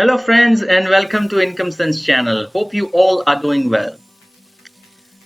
Hello friends and welcome to Income Sense channel. Hope you all are doing well.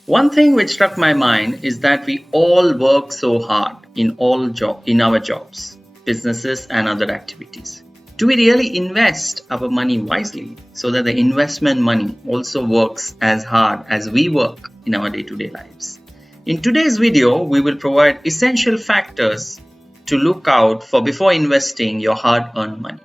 One thing which struck my mind is that we all work so hard in our jobs, businesses and other activities. Do we really invest our money wisely so that the investment money also works as hard as we work in our day-to-day lives? In today's video, we will provide essential factors to look out for before investing your hard-earned money.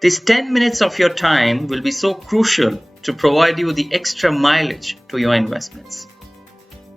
This 10 minutes of your time will be so crucial to provide you the extra mileage to your investments.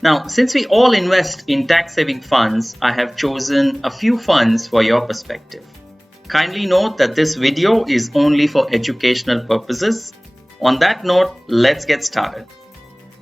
Now, since we all invest in tax-saving funds, I have chosen a few funds for your perspective. Kindly note that this video is only for educational purposes. On that note, let's get started.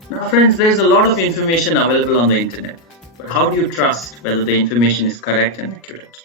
Now friends, there's a lot of information available on the internet, but how do you trust whether the information is correct and accurate?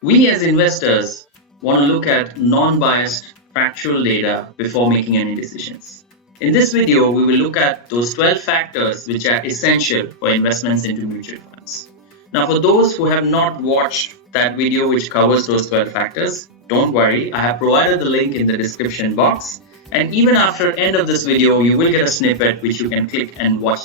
We as investors want to look at non-biased factual data before making any decisions. In this video, we will look at those 12 factors which are essential for investments into mutual funds. Now for those who have not watched that video which covers those 12 factors, don't worry, I have provided the link in the description box. And even after end of this video, you will get a snippet which you can click and watch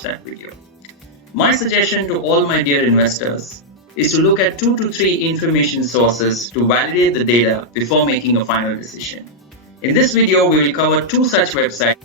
that video. My suggestion to all my dear investors is to look at 2 to 3 information sources to validate the data before making a final decision. In this video, we will cover 2 such websites.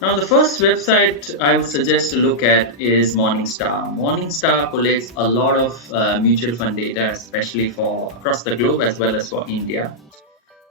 Now, the first website I would suggest to look at is Morningstar. Morningstar collates a lot of mutual fund data, especially for across the globe as well as for India.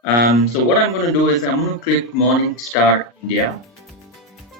So what I'm going to do is I'm going to click Morningstar India,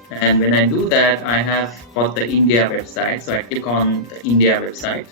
and when I do that I have got the India website, so I click on the India website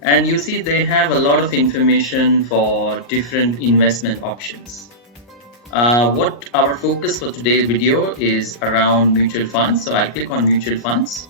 and you see they have a lot of information for different investment options. What our focus for today's video is around mutual funds, so I'll click on mutual funds.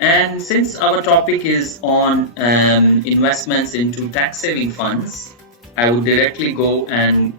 And since our topic is on investments into tax-saving funds, I would directly go and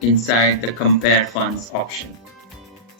inside the compare funds option.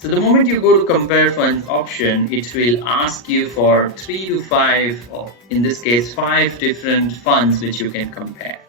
So the moment you go to compare funds option, it will ask you for 3 to 5, or in this case 5 different funds which you can compare.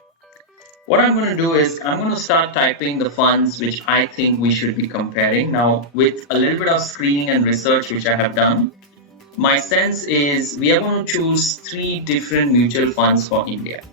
What I'm going to do is I'm going to start typing the funds which I think we should be comparing. Now with a little bit of screening and research which I have done, my sense is we are going to choose 3 different mutual funds for India.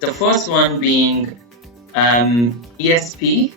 The first one being ESP,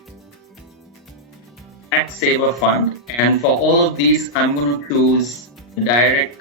Tax Saver Fund, and for all of these I'm going to choose a direct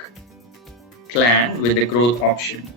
plan with a growth option.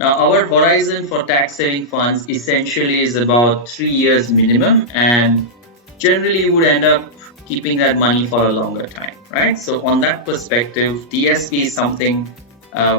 Now our horizon for tax saving funds essentially is about 3 years minimum, and generally you would end up keeping that money for a longer time, right? So on that perspective, TSP is something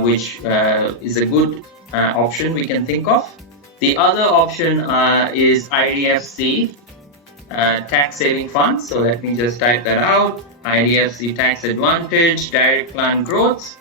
which is a good option we can think of. The other option is IDFC, tax saving funds. So let me just type that out. IDFC Tax Advantage, Direct Plan Growth.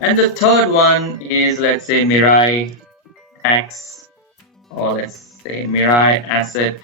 And the third one is, let's say, Mirai Tax, or let's say Mirai Asset,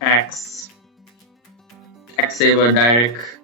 Tax Saver Direct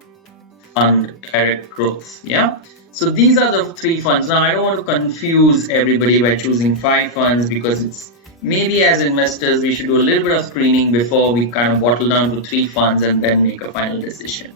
Fund, Direct Growth, yeah? So these are the 3 funds. Now I don't want to confuse everybody by choosing 5 funds, because it's maybe as investors we should do a little bit of screening before we kind of bottle down to 3 funds and then make a final decision.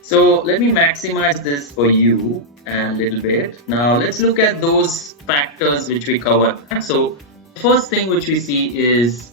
So let me maximize this for you a little bit. Now let's look at those factors which we covered. So the first thing which we see is,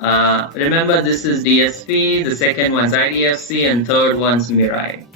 remember this is DSP, the second one's IDFC, and third one's Mirai.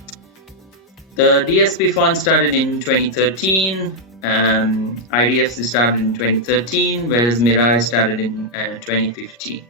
The DSP fund started in 2013, IDFC started in 2013, whereas Mirai started in 2015.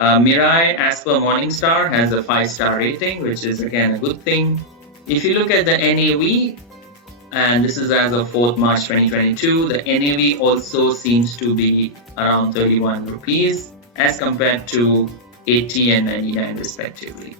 Mirai, as per Morningstar, has a 5-star rating, which is again a good thing. If you look at the NAV, and this is as of 4th March 2022, the NAV also seems to be around 31 rupees as compared to 80 and 99 respectively.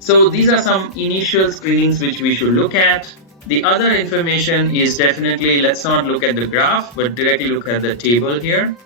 So these are some initial screenings which we should look at. The other information is definitely, let's not look at the graph, but directly look at the table here.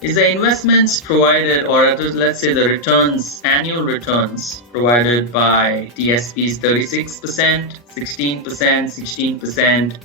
Is the investments provided, or let's say the returns, annual returns provided by TSPs 36%, 16%, 16%,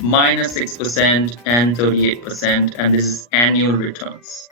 minus 6%, and 38%, and this is annual returns.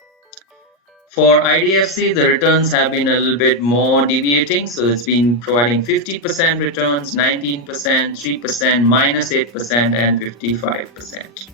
For IDFC, the returns have been a little bit more deviating, so it's been providing 50% returns, 19%, 3%, minus 8%, and 55%.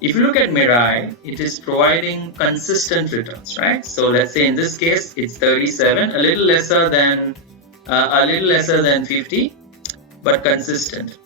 If you look at Mirai, it is providing consistent returns, right? So let's say in this case, it's 37, a little lesser than 50, but consistent.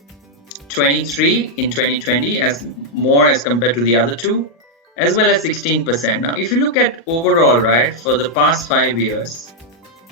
23 in 2020 as more as compared to the other two, as well as 16%. Now, if you look at overall, right, for the past 5 years,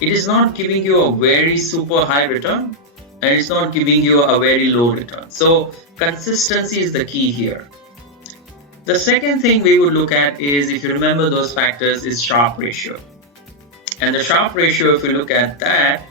it is not giving you a very super high return, and it's not giving you a very low return. So consistency is the key here. The second thing we would look at is, if you remember those factors, is Sharpe Ratio. And the Sharpe Ratio, if you look at that,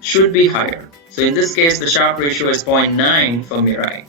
should be higher. So in this case, the Sharpe Ratio is 0.9 for Mirai,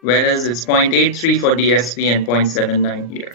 whereas it's 0.83 for DSP and 0.79 here.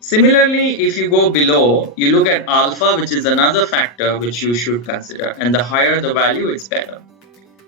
Similarly, if you go below, you look at alpha, which is another factor which you should consider, and the higher the value, it's better.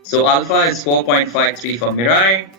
So alpha is 4.53 for Mirai,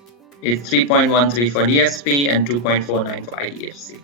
it's 3.13 for DSP, and 2.49 for IDFC.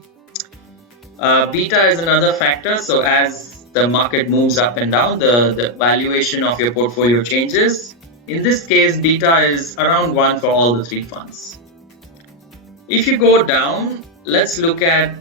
Beta is another factor, so as the market moves up and down, the valuation of your portfolio changes. In this case, beta is around 1 for all the 3 funds. If you go down, let's look at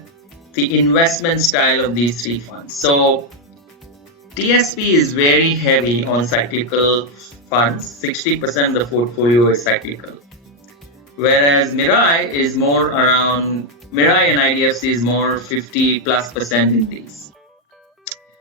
the investment style of these 3 funds. So DSP is very heavy on cyclical funds. 60% of the portfolio is cyclical. Whereas Mirai is more around, Mirai and IDFC is more 50+% in these.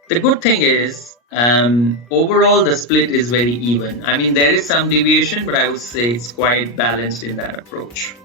The good thing is, overall the split is very even. I mean, there is some deviation, but I would say it's quite balanced in that approach.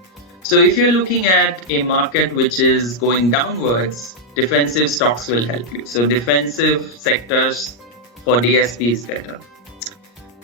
So if you're looking at a market which is going downwards, defensive stocks will help you. So defensive sectors for DSP is better.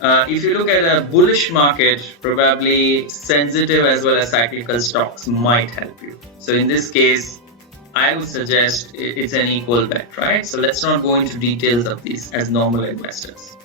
If you look at a bullish market, probably sensitive as well as cyclical stocks might help you. So in this case, I would suggest it's an equal bet, right? So let's not go into details of these as normal investors.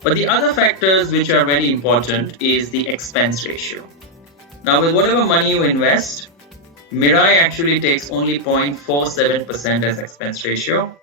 But the other factors which are very important is the expense ratio. Now, with whatever money you invest, Mirai actually takes only 0.47% as expense ratio,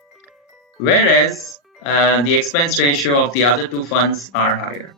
whereas the expense ratio of the other 2 funds are higher.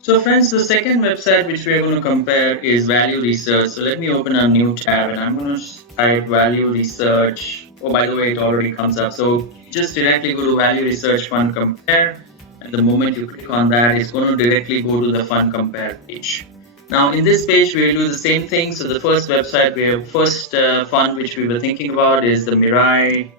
So friends, the second website which we are going to compare is Value Research. So let me open a new tab and I'm going to type Value Research. Oh, by the way, it already comes up. So just directly go to Value Research Fund Compare. And the moment you click on that, it's going to directly go to the Fund Compare page. Now in this page, we will do the same thing. So the first website, first fund which we were thinking about is the Mirai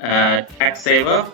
Tax Saver.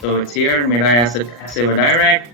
So it's here, Mirai Asset Tax Saver Direct.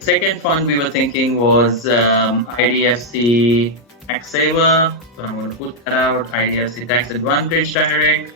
Second fund we were thinking was IDFC Tax Saver. So I'm going to put that out, IDFC Tax Advantage Direct.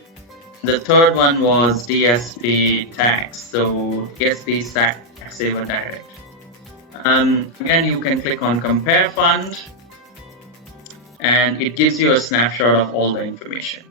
The third one was DSP Tax. So DSP Tax Saver Direct. Again, you can click on Compare Fund and it gives you a snapshot of all the information.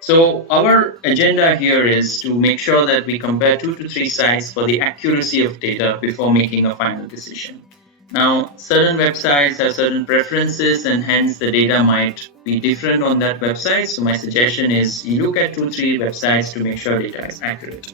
So our agenda here is to make sure that we compare 2 to 3 sites for the accuracy of data before making a final decision. Now, certain websites have certain preferences and hence the data might be different on that website. So my suggestion is you look at 2 or 3 websites to make sure data is accurate.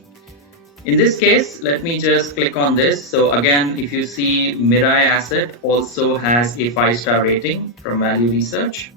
In this case, let me just click on this. So again, if you see, Mirai Asset also has a 5-star rating from Value Research.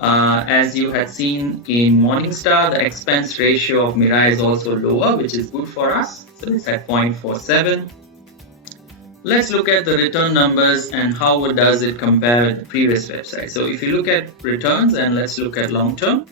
As you had seen in Morningstar, the expense ratio of Mirai is also lower, which is good for us. So it's at 0.47. Let's look at the return numbers and how does it compare with the previous website. So if you look at returns and let's look at long term,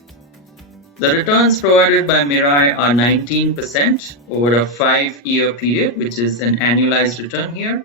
the returns provided by Mirai are 19% over a 5-year period, which is an annualized return here.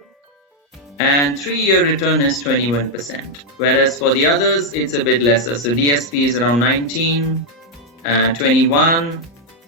And 3-year return is 21%, whereas for the others, it's a bit lesser. So DSP is around 19, 21.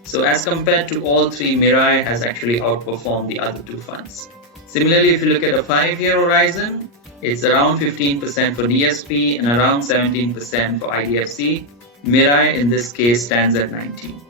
So as compared to all 3, Mirai has actually outperformed the other 2 funds. Similarly, if you look at a 5-year horizon, it's around 15% for DSP and around 17% for IDFC. Mirai in this case stands at 19.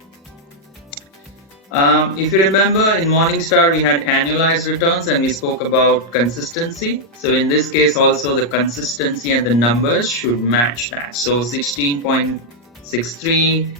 If you remember, in Morningstar we had annualized returns and we spoke about consistency. So in this case also the consistency and the numbers should match that. So 16.63,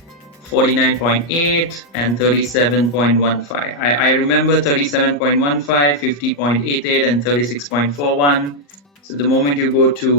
49.8 and 37.15. I remember 37.15, 50.88 and 36.41. So the moment you go to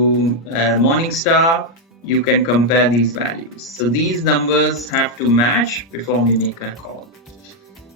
Morningstar, you can compare these values. So these numbers have to match before we make a call.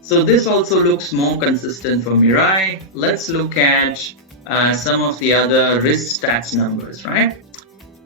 So this also looks more consistent for Mirai. Let's look at some of the other risk stats numbers, right?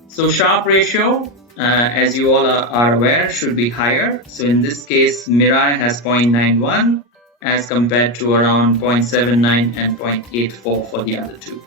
So Sharpe Ratio, as you all are aware, should be higher. So in this case, Mirai has 0.91 as compared to around 0.79 and 0.84 for the other two.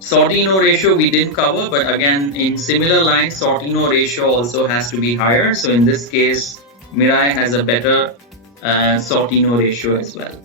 Sortino ratio we didn't cover, but again, in similar lines, Sortino ratio also has to be higher. So in this case, Mirai has a better Sortino ratio as well.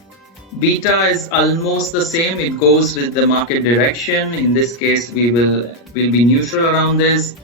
Beta is almost the same. It goes with the market direction. In this case, we'll be neutral around this.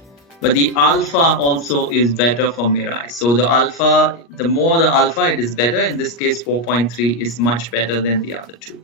But the alpha also is better for Mirai. So the alpha, the more the alpha, it is better. In this case, 4.3 is much better than the other two.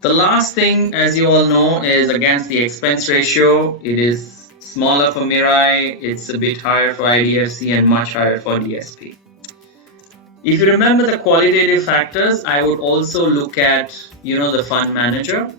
The last thing, as you all know, is against the expense ratio. It is smaller for Mirai. It's a bit higher for IDFC and much higher for DSP. If you remember the qualitative factors, I would also look at, the fund manager.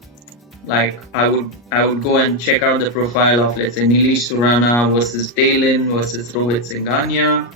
Like I would go and check out the profile of, let's say, Nilesh Surana versus Talin versus Rohit Singhania,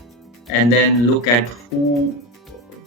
and then look at who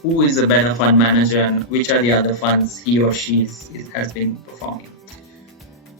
is a better fund manager and which are the other funds he or she has been performing.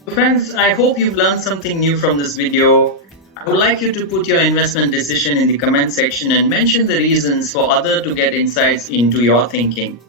Friends, I hope you've learned something new from this video. I would like you to put your investment decision in the comment section and mention the reasons for others to get insights into your thinking.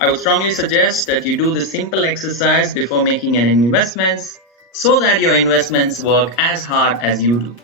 I would strongly suggest that you do this simple exercise before making any investments so that your investments work as hard as you do.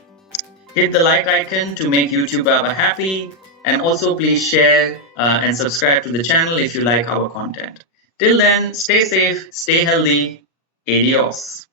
Hit the like icon to make YouTube Baba happy, and also please share and subscribe to the channel if you like our content. Till then, stay safe, stay healthy, adios.